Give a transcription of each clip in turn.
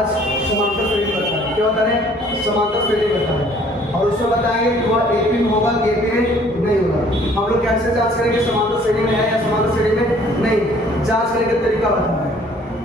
आज समांतर श्रेणी बताएंगे। क्या बता रहे हैं? समांतर श्रेणी बताएंगे। और उसमें बताएंगे कि वह एपी में होगा कि एपी में नहीं होगा। हम लोग कैसे जांच करेंगे समांतर श्रेणी में है या समांतर श्रेणी में नहीं, जांच करने का तरीका बताना है।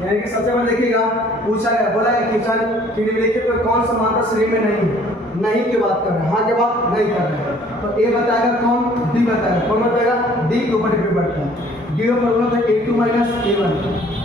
यानी कि सबसे पहले देखिएगा, पूछा गया, बोला है क्वेश्चन कि निम्नलिखित में कौन समांतर श्रेणी में नहीं है। नहीं की बात कर रहे हैं, हाँ के बात नहीं कर रहे हैं। तो ए बताएगा कौन, डी बताएगा कौन, बताएगा डी के ऊपर डिपेंड करता है। डी का फॉर्मूला था a2 minus a1,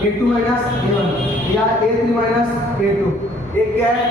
a2 minus a1 या a3 माइनस a2। एक क्या है?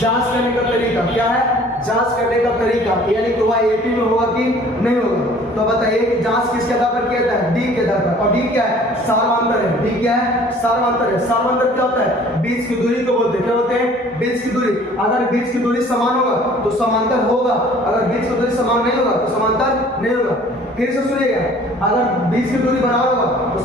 जांच करने का तरीका। क्या है? जांच करने का तरीका, यानी कि वह एपी में होगा कि नहीं होगा। तो बताइए कि जांच किसके आधार पर किया जाता है? डी के आधार पर। और डी क्या है? सार्वंतर है। डी क्या है? सार्वंतर है। सार्वंतर क्या होता है? बीच की दूरी को बोलते हैं। क्या बोलते हैं? बीच की दूरी। अगर बीच की दूरी समान होगा तो समांतर होगा, अगर बीच की दूरी समान नहीं होगा तो समांतर नहीं होगा। फिर से सुनिएगा, अगर बीच की दूरी बराबर होगा तो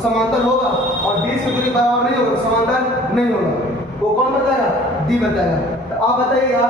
समांतर होगा, और बीच की दूरी बराबर नहीं होगा तो समांतर नहीं होगा। वो कौन बताएगा? डी बताएगा। तो आप बताइएगा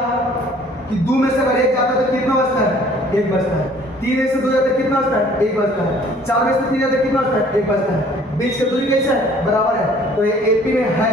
कि 2 में से अगर 1 जाता है तो कितना बचता है? 1 बचता है। 3 में से 2 जाता है कितना बचता है? 1 बचता है। 4 में से 3 जाता है कितना बचता है? 1 बचता है। बीच की दूरी कैसे है? बराबर है। तो ये एपी में है।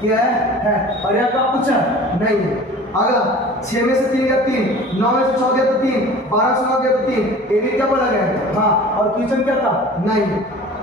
क्या है? और यहाँ का पूछा नहीं है। अगला 6 में से 3 गया 3, 9 में से 6 गया तो 3, 12 से 9 गया तो 3। ये भी क्या बोला गया? हाँ। और क्वेश्चन क्या था? नहीं।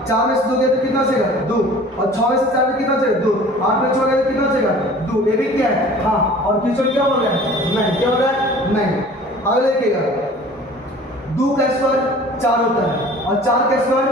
4 में से 2 गया तो कितना बचेगा? 2। और 6 में से 4 में कितना बचेगा? 2। 8 में 6 गया तो कितना बचेगा? 2। ये भी क्या है? हाँ। और क्वेश्चन क्या बोल रहा है? नहीं। क्या बोल रहा है? नहीं। अगले देखिएगा, 2 का स्क्वायर 4 होता है, और 4 का स्क्वायर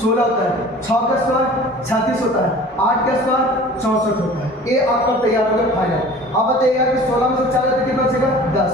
16 होता है, 6 का स्क्वायर 36 होता है, 8 का स्क्वायर 64 होता है। ये आपका तैयार हो गया फाइनल। आप बताइएगा कि 16 में से 4 जाते कितना बचेगा? 10।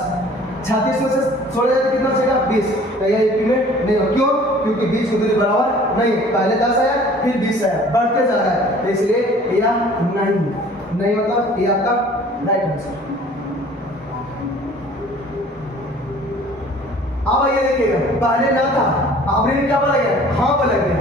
36 में से 16 जाते कितना बचेगा? 20। तो यह एपी में नहीं हो। क्यों? क्योंकि बीच की दूरी बराबर नहीं है। पहले 10 आया फिर 20 आया, बढ़ते जा रहा है, तो इसलिए यह नहीं मतलब ये आपका राइट आंसर। अब ये देखिएगा, पहले ना था, आपने क्या बोला गया? हाँ बोला गया।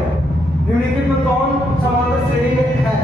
निम्नलिखित में कौन समांतर श्रेणी में है?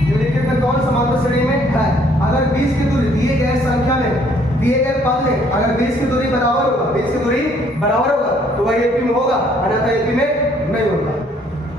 निम्नलिखित में कौन समांतर श्रेणी में है? अगर 20 की दूरी दिए गए संख्या में, दिए गए पद में अगर 20 की दूरी बराबर होगा, 20 की दूरी बराबर होगा तो वह एपी में होगा, अन्यथा एपी में नहीं होगा।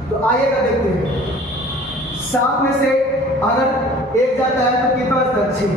तो आइएगा देखते हैं, 7 में से अगर 1 जाता है तो कितना बचता है? 6।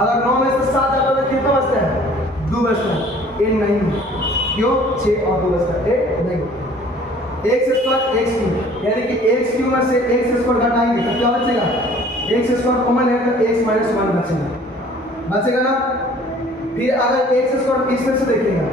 अगर 9 में से 7 जाता है तो कितना बचता है? 2 बचता है। ये नहीं। क्यों? 6 और 2 बचता है। ये नहीं। x स्क्वायर x क्यूब, यानी कि x क्यूब में से x स्क्वायर घटाएंगे तो क्या बचेगा? x स्क्वायर कॉमन है तो x माइनस 1 बचेगा ना। फिर अगर x स्क्वायर इसमें से देखिएगा,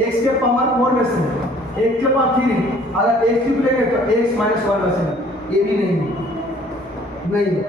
x के पावर 4 में से x के पावर 3, अगर x क्यूब लेंगे तो x माइनस 1 बचेगा। ये भी नहीं है।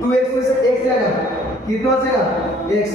2x में से x जाएगा कितना बचेगा? x।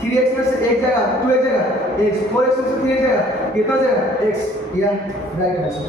3x में से 1 जाएगा 2x जाएगा x। 4x में से 3x जाएगा कितना जाएगा? x। यह राइट आंसर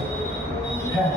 है।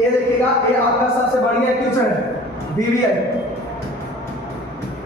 ये देखिएगा, ये आपका सबसे बढ़िया क्वेश्चन है, बीबीआई।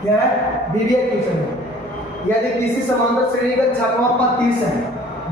क्या है? बीबीआई क्वेश्चन है। यदि किसी समांतर श्रेणी का छठवां पद 30 है,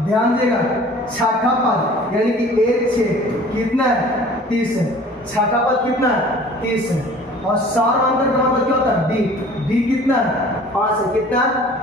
ध्यान दीजिएगा, छठा पद यानी कि 1 6 कितना है? 30 है। छठा पद कितना है? 30 है। और सार्वंतर का मतलब क्या होता है? डी। डी कितना है? 5 है। कितना?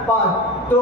5। तो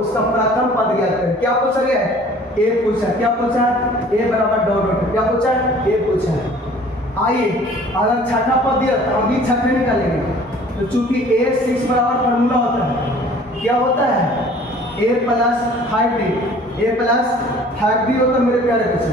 उसका प्रथम पद ज्ञात करें। क्या पूछा गया है? ए पूछा। क्या पूछा है? ए बराबर डॉट डॉट। क्या पूछा है? ए पूछा है। आइए, अगर छठा पद दिया तो हम भी छठे निकालेंगे। तो चूंकि ए 6 बराबर फॉर्मूला होता है, क्या होता है? a plus 5d। a plus 5d होता है मेरे प्यारे बच्चे।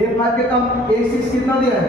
a 5 के कम a 6 कितना दिया है?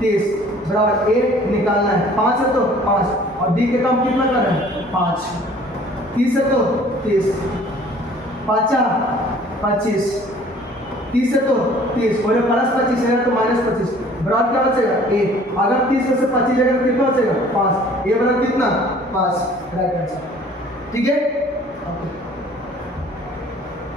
30 बराबर a निकालना है। 5 है तो 5, और d के कम कितना करना है? 5। 30 है तो 30, 5 25, 30 है तो 30, और प्लस 25 है तो माइनस 25 बराबर क्या बचेगा? a। अगर 30 में से 25 जाएगा तो कितना बचेगा? 5। a बराबर कितना? 5। Right answer. ठीक है।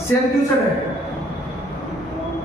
सेम क्वेश्चन है।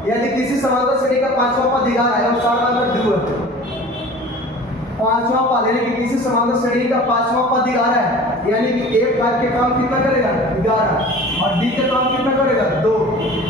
यदि किसी समांतर श्रेणी का 5वां पद दिया है और समांतर ध्रुव है, 5वां पद यानी कि किसी समांतर श्रेणी का 5वां पद दिया है, यानी कि a 5 के काम कितना करेगा? 11, और d के काम कितना करेगा? 2,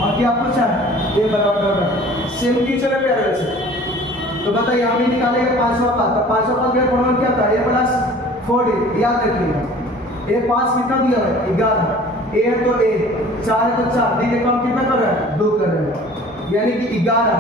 और क्या पूछा है? a बराबर सेम क्वेश्चन है प्यारे बच्चे। तो बताइए, हम ही निकालेंगे 5वां पद। तो 5वां पद का फॉर्मूला क्या था? a plus 4d। याद रखिएगा, ए 5 कितना दिया है 11, ए है तो ए, 4 है तो 4, डी के काम कितना कर रहा है 2 कर रहे हैं, यानी कि 11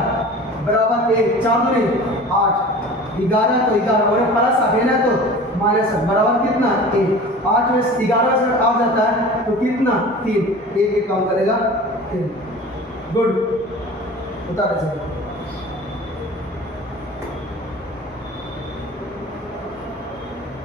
बराबर ए, 4 दूनी 8, 11 तो 11 और प्लस अगेन है तो माइनस बराबर कितना ए, 8 में 11 से आ जाता है तो कितना 3, ए के काम करेगा 3। गुड, बता रहे चलो।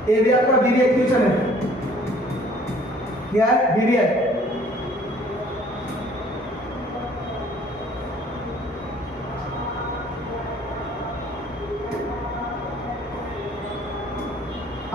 ए भी आपका बीबीआई क्वेश्चन है, क्या है बीबीआई।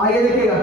आइए देखिएगा,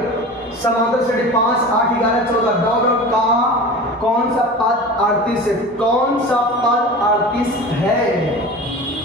समांतर श्रेणी 5, 8, 11, 14 डॉट डॉट का कौन सा पद 38 है, कौन सा पद 38 है,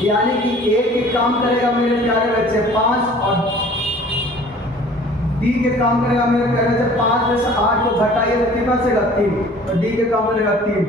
यानी कि ए के काम करेगा मेरे प्यारे बच्चे 5 और डी के काम करेगा मेरे प्यारे बच्चे 5 में से 8 को घटाइए तो कितना से 3, तो डी के काम करेगा 3।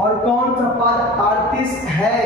और कौन सा पद 38 है,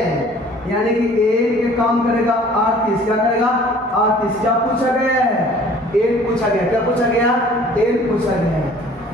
यानी कि ए के काम करेगा 38, क्या करेगा 38। क्या पूछा गया है, एन पूछा गया, क्या पूछा गया एन पूछा गया।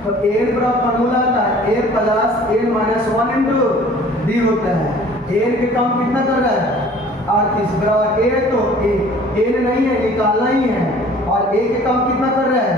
तो एन बराबर फॉर्मूला आता है a plus n minus 1 into d होता है। एन के काम कितना कर रहा है 38 बराबर ए तो ए, एन नहीं है निकालना ही है, और ए के काम कितना कर रहा है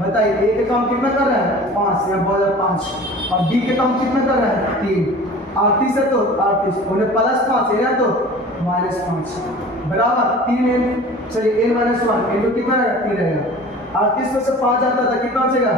बताइए, ए के काम कितना कर रहा है 5, यहाँ बोला 5, और डी के काम कितना कर रहा है 3, 38 है तो 38 उन्हें प्लस 5 है ना तो माइनस 5 बराबर 3 एन, चलिए एन माइनस 1 इंटू कितना रहेगा 3 रहेगा, 38 में से 5 आता था कितना बचेगा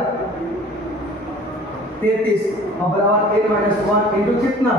33 और बराबर एन माइनस 1 इंटू कितना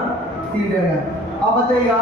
3 रहेगा। अब बताइएगा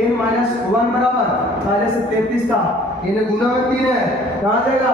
एन माइनस 1 बराबर पहले से 33 था, एन गुना में 3 है, कहाँ जाएगा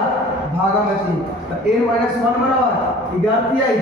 भागा में 3, तो एन माइनस 1 बराबर 11 आई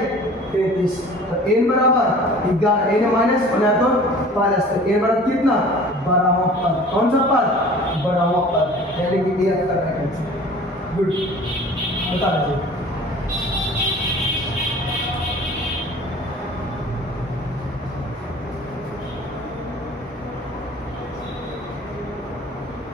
33, तो एन बराबर 11, एन माइनस 1 है तो प्लस, तो एन बराबर कितना 12वां पद, कौन सा पद 12वां पद, यानी कि ये आपका राइट आंसर। गुड, बता दीजिए।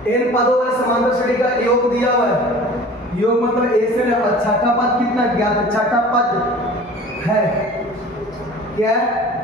इन पदों में समांतर श्रेणी का योग दिया हुआ है, योग मतलब ए से छठा पद कितना ज्ञात, छठा पद है, क्या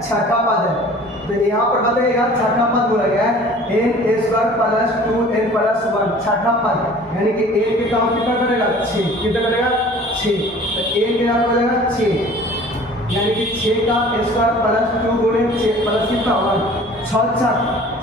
छठा पद है, तो यहाँ पर बताइएगा छठा पद बोला गया है N A square plus 2n plus 1 छठा पद, यानी कि एन के काम कितना करेगा 6, कितना करेगा 6, तो एन के नाम बनेगा 6, यानी कि 6 का स्क्वायर प्लस 2 गुणे 6 प्लस कितना 1, 6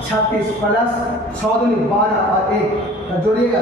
36 प्लस 6 दूनी 12 और 1 तो जोड़िएगा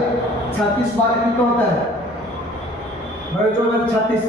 36 12 कितना होता है बड़े जोड़ में 36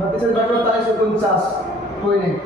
32 से 42 49 कोई नहीं।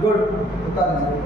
गुड, बता दीजिए।